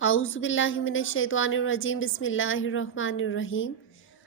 आउज़ुबिल्लाहिमिनश्शैतानिर्रजीम बिस्मिल्लाहिर्रहमानिर्रहीम।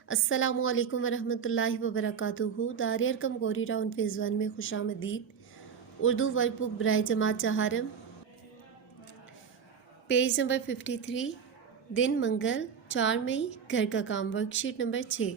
अस्सलामु अलैकुम वरहमतुल्लाहि वबरकातुहू। दार अरकम गौरी राउंड फेज़ 1 में खुशामदीद। उर्दू वर्कबुक बराए जमात चहारम, पेज नंबर 53। दिन मंगल 4 मई। घर का काम, वर्कशीट नंबर 6।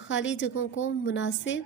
खाली जगहों को मुनासिब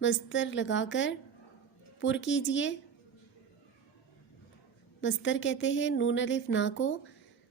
मस्तर लगाकर पुर कीजिए। मस्तर कहते हैं नून अलिफ ना को।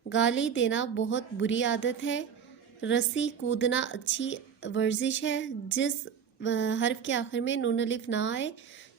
गाली देना बहुत बुरी आदत है। रस्सी कूदना अच्छी वर्जिश है। जिस हर्फ के आखिर में नून अलिफ ना आए,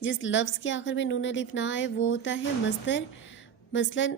जिस लफ्ज़ के आखिर में नून अलिफ ना आए, वो होता है मस्तर। मसलन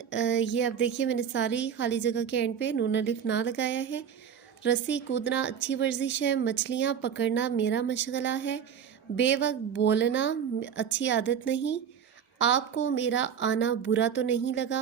ये अब देखिए, मैंने सारी खाली जगह के एंड पे नून अलिफ ना लगाया है। रस्सी कूदना अच्छी वर्जिश है। मछलियाँ पकड़ना मेरा मशगला है। बेवक्त बोलना अच्छी आदत नहीं। आपको मेरा आना बुरा तो नहीं लगा।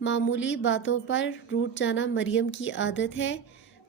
मामूली बातों पर रूठ जाना मरियम की आदत है।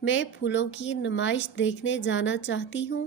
मैं फूलों की नुमाइश देखने जाना चाहती हूँ।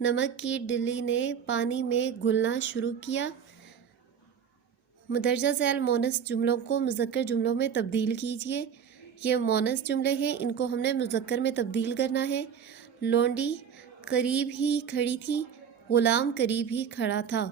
नमक की डिल्ली ने पानी में घुलना शुरू किया। मुदर्जा ज़ैल मोनस जुमलों को मुज़क्कर जुमलों में तब्दील कीजिए। ये मोनस जुमले हैं, इनको हमने मुज़क्कर में तब्दील करना है। लौंडी करीब ही खड़ी थी, ग़ुलाम करीब ही खड़ा था।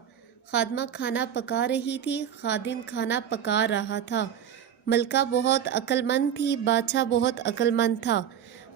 खादमा खाना पका रही थी, खादिम खाना पका रहा था। मलका बहुत अक्लमंद थी, बादशाह बहुत अक्लमंद था।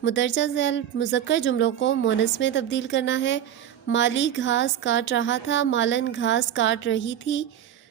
मुदर्जा ज़ैल मुज़क्कर जुमलों को मोनस में तब्दील करना है। माली घास काट रहा था, मालन घास काट रही थी।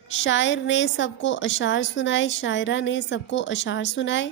शायर ने सबको अशार सुनाए, शायरा ने सबको अशार सुनाए।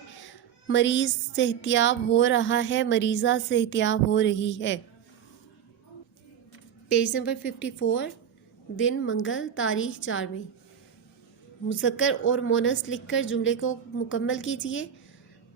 मरीज़ सेहतियाब हो रहा है, मरीज़ा सेहतियाब हो रही है। Page number 54। दिन मंगल, तारीख 4 मई। मुज़क्कर और मोनस लिखकर जुमले को मुकम्मल कीजिए।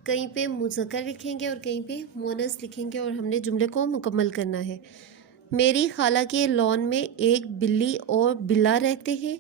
कहीं पे मुज़क्कर लिखेंगे और कहीं पे मोनस लिखेंगे और हमने जुमले को मुकम्मल करना है। मेरी खाला के लॉन में एक बिल्ली और बिल्ला रहते हैं।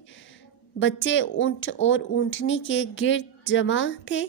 बच्चे ऊँट और ऊँटनी के गिर्द जमा थे।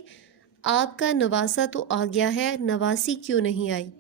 आपका नवासा तो आ गया है, नवासी क्यों नहीं आई?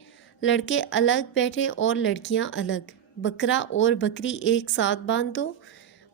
लड़के अलग बैठे और लड़कियां अलग। बकरा और बकरी एक साथ बांध दो।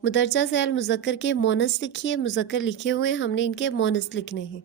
मुदर्जा ज़ैल मुज़क्कर के मोनस लिखिए। मुज़क्कर लिखे हुए, हमने इनके मोनस लिखने हैं।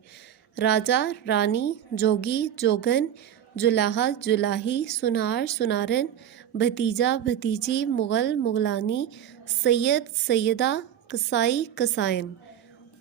राजा रानी, जोगी जोगन, जुलाहा जुलाही, सुनार सुनारन, भतीजा भतीजी, मुग़ल मुग़लानी, सैयद सैयदा, कसाई कसायन।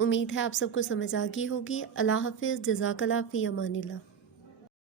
उम्मीद है आप सबको समझ आ गई होगी। अल्लाह हाफ़िज़। जज़ाकल्लाह फ़ी अमानिल्लाह।